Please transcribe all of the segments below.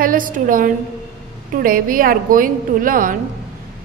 Hello student, today we are going to learn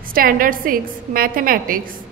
Standard 6 Mathematics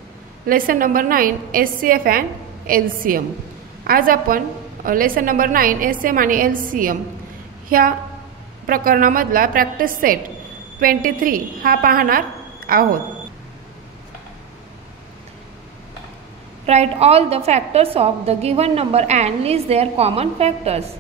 Lesson number 9 SCF and LCM. आज आपण Lesson number 9 SCM आणि LCM ह्या प्रकरणामधला practice set 23 हा पाहणार आहोत. Write all the factors of the given number and list their common factors.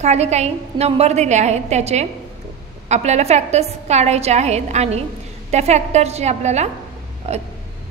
खाली काही number दिले आहेत, त्याचे आपल्याला फॅक्टर्स काढायचे आहेत आणि त्या फॅक्टरची आपल्याला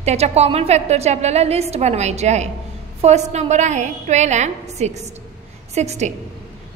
त्याच्या कॉमन फॅक्टरची आपल्याला लिस्ट बनवायची आहे. फर्स्ट नंबर आहे 12 and 16.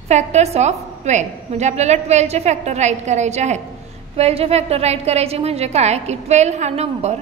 फॅक्टर्स ऑफ 12 म्हणजे आपल्याला 12 चे फॅक्टर राईट करायचे आहेत. 12 चे फॅक्टर राईट करायचे म्हणजे काय की 12 हा नंबर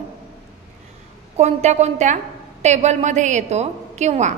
कोणत्या कोणत्या टेबलमध्ये येतो किंवा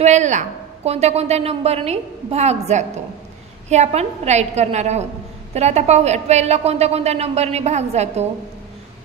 12 ला कोणत्या कोणत्या नंबरनी भाग जातो हे आपण राईट करणार आहोत. तर आता पाहूया 12 ला कोणत्या कोणत्या नंबरनी भाग जातो.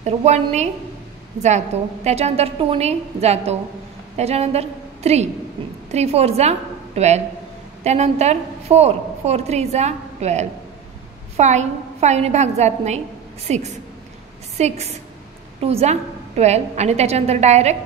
तर 1 ने जातो, त्याच्यानंतर 2 ने जातो, त्याच्यानंतर 3 4 जा 12, त्यानंतर 4 3 जा 12, 5 ने भाग जात नाही, 6 2 जा 12 आणि त्याच्यानंतर डायरेक्ट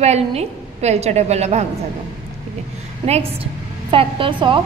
12 ने 12 च्या टेबलला भाग जातो. ठीक आहे. Next factors of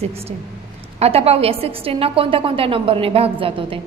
16. आता पाहूया 16 ना कोणत्या कोणत्या नंबरने भाग जातो. ते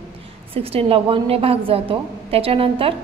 16 ला 1 ने भाग जातो, त्याच्यानंतर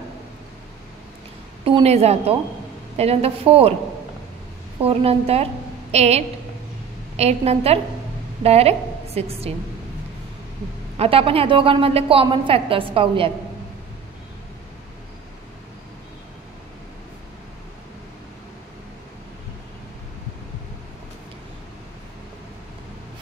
2 ने जातो, त्याच्यानंतर 4 नंतर 8 नंतर डायरेक्ट 16. आता आपण ह्या दोघांमधले कॉमन फॅक्टर्स पाहूयात.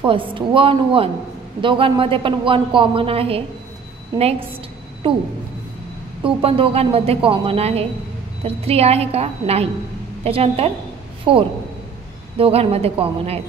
फर्स्ट 1 दोघांमध्ये पण 1 कॉमन आहे. नेक्स्ट 2 पण दोघांमध्ये कॉमन आहे. तर 3 आहे का? नाही. त्याच्यानंतर 4 दोघांमध्ये कॉमन आहेत.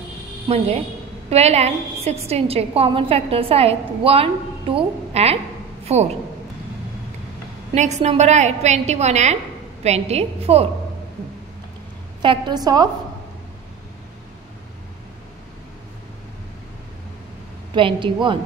म्हणजे 12 and 16 चे कॉमन फॅक्टर्स आहेत 1, 2 and 4. नेक्स्ट नंबर आहे 21 and 24. Factors of 21.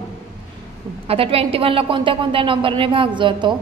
आता 21 ला कोणत्या कोणत्या नंबरने भाग जातो.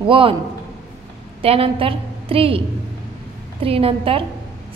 1, त्यानंतर 3 नंतर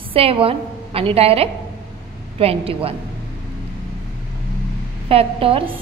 7 आणि डायरेक्ट 21. फॅक्टर्स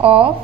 ऑफ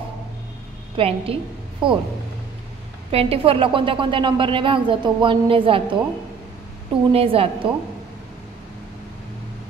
24 ला कोणत्या कोणत्या नंबरने भाग जातो. 1 ने जातो, 2 ने जातो,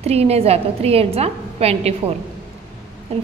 3 ने जातो, 3 8 जा 24,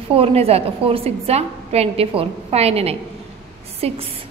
4 ने जातो, 4 6 जा 24, 5 ने नाही 6,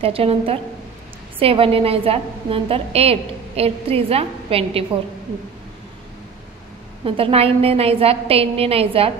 त्याच्यानंतर 7 ने नाही जात, नंतर 8 3 जा 24, नंतर 9 ने नाही जात, 10 ने नाही जात,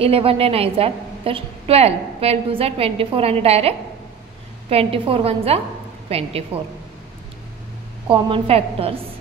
11 ने नाही जात, तर 12 2 जा 24 आणि डायरेक्ट 24 1 जा 24. कॉमन फॅक्टर्स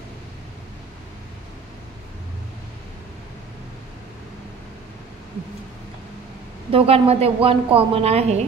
दोघांमध्ये 1 कॉमन आहे,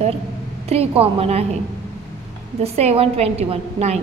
तर 3 कॉमन आहे. 7 21 9.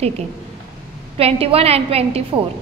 ठीक आहे. 21 and 24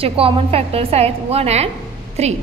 चे कॉमन फॅक्टर्स आहेत 1 and 3.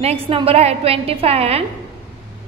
नेक्स्ट नंबर आहे 25 and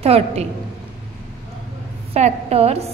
30. फॅक्टर्स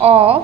ऑफ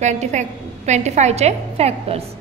25 चे फॅक्टर्स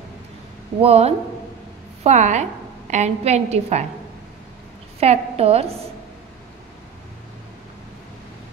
1, 5 and 25. फॅक्टर्स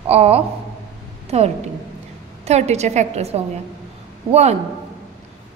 ऑफ 30 चे फॅक्टर्स पाहूया.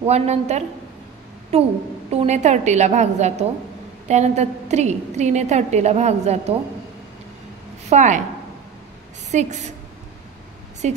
1 नंतर 2 ने 30 ला भाग जातो, त्यानंतर 3 ने 30 ला भाग जातो, 6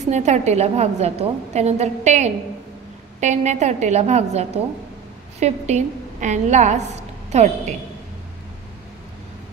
ने 30 ला भाग जातो, त्यानंतर 10 ने 30 ला भाग जातो, 15 and last 30.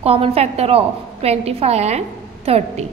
Common factor of 25 and 30.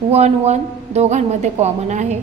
1 दोघांमध्ये कॉमन आहे,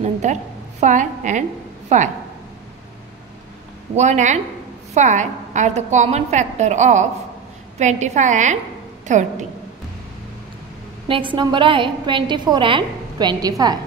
नंतर 5 and 5. 1 and 5 are the common factor of 25 and 30. Next number आहे 24 and 25.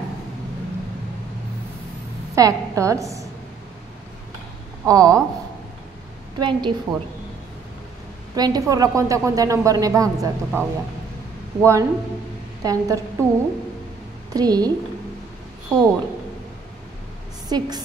Factors of 24. 24ला कोणत्या कोणत्या नंबरने भाग जातो पाहूया. 1, त्यानंतर 2, 3, 4, 6,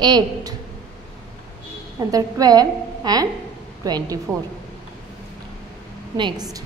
8, नंतर 12 and 24. Next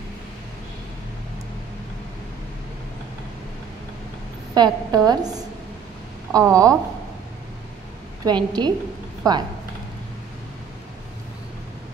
factors of 25.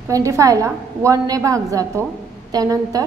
25ला 1ने भाग जातो, त्यानंतर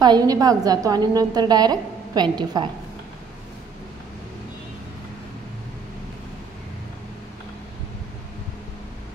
5ने भाग जातो आणि नंतर डायरेक्ट 25.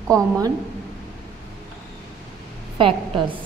कॉमन फॅक्टर्स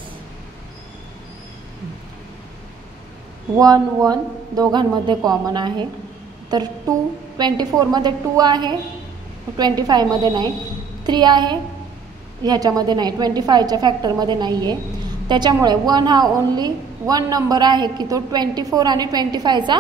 1 1 दोघांमध्ये कॉमन आहे. तर 2 24मध्ये 2 आहे, 25मध्ये नाही. 3 आहे, ह्याच्यामध्ये नाही, 25च्या फॅक्टरमध्ये नाही आहे. त्याच्यामुळे 1 हा ओनली 1 नंबर आहे की तो 24 आणि 25चा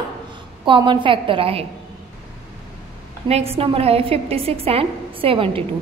कॉमन फॅक्टर आहे. नेक्स्ट नंबर आहे 56 and 72.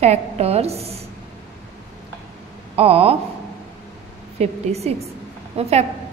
Factors of 56.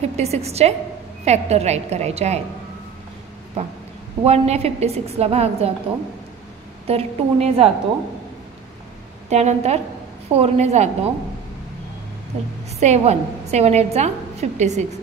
56चे फॅक्टर राईट करायचे आहेत. पहा, 1ने 56ला भाग जातो, तर 2ने जातो, त्यानंतर 4ने जातो, तर 7 7 8 जा 56,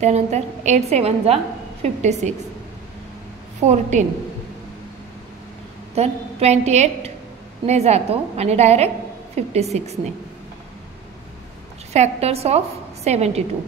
त्यानंतर 8 7 जा 56, 14, तर 28ने जातो आणि डायरेक्ट 56ने. Factors of 72.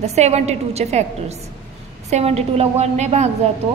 द 72चे फॅक्टर्स. 72ला 1ने भाग जातो,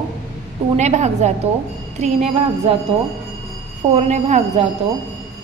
2ने भाग जातो, 3ने भाग जातो, 4ने भाग जातो,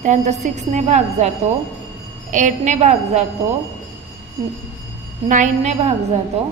त्यानंतर 6ने भाग जातो, 8ने भाग जातो, 9ने भाग जातो,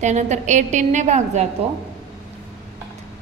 त्यानंतर 18ने भाग जातो,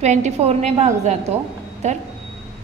24ने भाग जातो, तर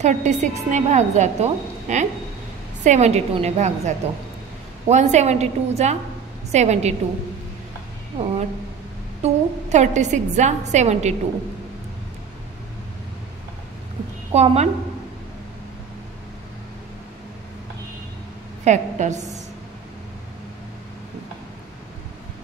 36ने भाग जातो अँड 72ने भाग जातो. 172 जा 72, 236 जा 72. कॉमन फॅक्टर्स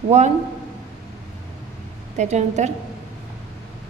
1, त्याच्यानंतर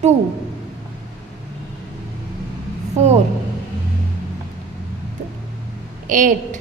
2, 4, 8,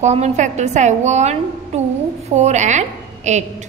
कॉमन फॅक्टर्स आहे 1, 2, 4 and 8.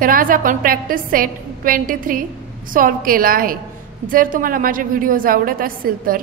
तर आज आपण प्रॅक्टिस सेट 23 सॉल्व केला आहे. जर तुम्हाला माझे व्हिडिओज आवडत असतील तर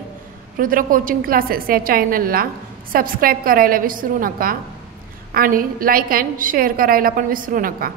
रुद्र कोचिंग क्लासेस या चॅनलला सबस्क्राईब करायला विसरू नका आणि लाईक अँड शेअर करायला पण विसरू नका.